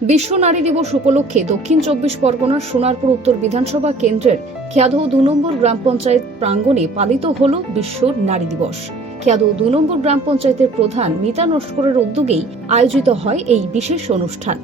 বিশ্ব নারী দিবস উপলক্ষে দক্ষিণ ২৪ পরগনার সোনারপুর উত্তর বিধানসভা কেন্দ্রের খেয়াদহ ২ নম্বর গ্রাম পঞ্চায়েত প্রাঙ্গণে পালিত হল বিশ্ব নারী দিবস। খেয়াদহ ২ নম্বর গ্রাম পঞ্চায়েতের প্রধান মিতা নস্করের উদ্যোগেই আয়োজিত হয় এই বিশেষ অনুষ্ঠান।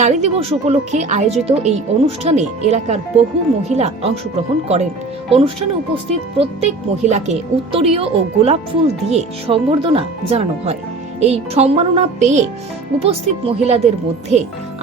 নারী দিবস উপলক্ষে আয়োজিত এই অনুষ্ঠানে এলাকার বহু মহিলা অংশগ্রহণ করেন। অনুষ্ঠানে উপস্থিত প্রত্যেক মহিলাকে উত্তরীয় ও গোলাপ ফুল দিয়ে সম্বর্ধনা জানানো হয়। এই সম্মাননা পেয়ে উপস্থিত মহিলাদের মধ্যে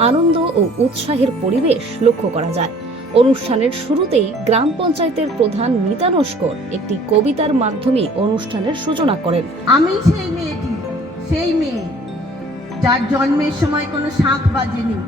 আনন্দ ও উৎসাহের পরিবেশ লক্ষ্য করা যায়। অনুষ্ঠানের শুরুতেই গ্রাম পঞ্চায়েতের প্রধান মিতা নস্কর একটি কবিতার মাধ্যমে অনুষ্ঠানের সূচনা করেন। আমি সেই মেয়েটি, সেই মেয়ে যার জন্মের সময় কোনো শাঁখ বাজেনি,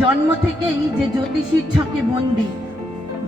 জন্ম থেকেই যে জ্যোতিষীর ছকে বন্দী,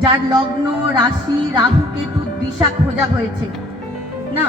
যার লগ্ন রাশি রাহু কেতুর দিশা খোঁজা হয়েছে, না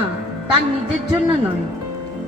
তার নিজের জন্য নয়,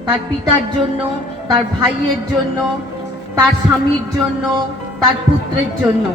তার পিতার জন্য, তার ভাইয়ের জন্য, তার স্বামীর জন্য, তার পুত্রের জন্য।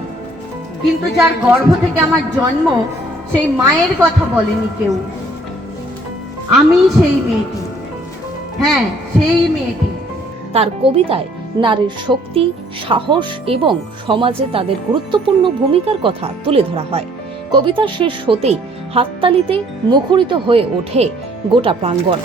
কিন্তু যার গর্ভ থেকে আমার জন্ম, সেই মায়ের কথা বলেনি কেউ। আমি সেই মেয়েটি, হ্যাঁ সেই মেয়েটি। তার কবিতায় নারীর শক্তি, সাহস এবং সমাজে তাদের গুরুত্বপূর্ণ ভূমিকার কথা তুলে ধরা হয়। কবিতা শেষ হতেই হাততালিতে মুখরিত হয়ে ওঠে গোটা প্রাঙ্গণ।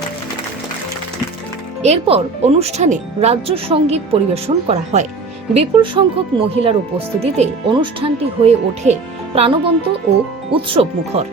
এরপর অনুষ্ঠানে রাজ্য সঙ্গীত পরিবেশন করা হয়। বিপুল সংখ্যক মহিলার উপস্থিতিতে অনুষ্ঠানটি হয়ে ওঠে প্রাণবন্ত ও উৎসবমুখর।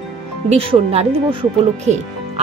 বিশ্ব নারী দিবস উপলক্ষে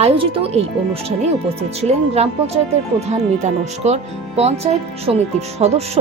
আয়োজিত এই অনুষ্ঠানে উপস্থিত ছিলেন গ্রাম পঞ্চায়েতের প্রধান মিতা নস্কর, পঞ্চায়েত সমিতির সদস্য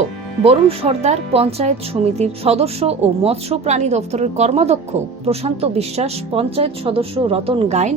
বরুণ সর্দার, পঞ্চায়েত সমিতির সদস্য ও মৎস্য প্রাণী দপ্তরের কর্মাধ্যক্ষ প্রশান্ত বিশ্বাস, পঞ্চায়েত সদস্য রতন গায়েন,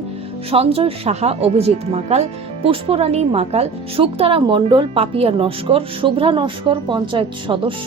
সঞ্জয় সাহা, অভিজিৎ মাকাল, পুষ্পরানী মাকাল, শুকতারা মণ্ডল, পাপিয়া নস্কর, শুভ্রা নস্কর, পঞ্চায়েত সদস্য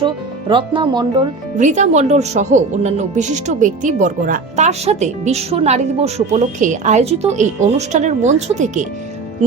রত্না মণ্ডল, রীতা মণ্ডল সহ অন্যান্য বিশিষ্ট ব্যক্তি বর্গরা। তার সাথে বিশ্ব নারী দিবস উপলক্ষে আয়োজিত এই অনুষ্ঠানের মঞ্চ থেকে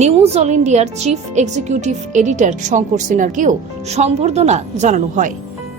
নিউজ অল ইন্ডিয়ার চিফ এক্সিকিউটিভ এডিটর শঙ্কর সিনহাকেও সম্বর্ধনা জানানো হয়।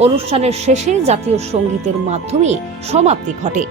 অনুষ্ঠানের শেষে জাতীয় সঙ্গীতের মাধ্যমে সমাপ্তি ঘটে।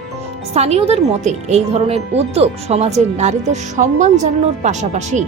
স্থানীয়দের মতে এই ধরনের উদ্যোগ সমাজের নারীদের সম্মান জানানোর পাশাপাশি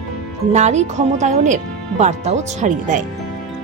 নারী ক্ষমতায়নের বার্তাও ছাড়িয়ে দেয়।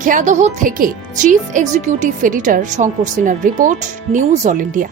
খেয়াদহ থেকে চিফ এক্সিকিউটিভ এডিটর শঙ্কর সিনহার রিপোর্ট, নিউজ অল ইন্ডিয়া।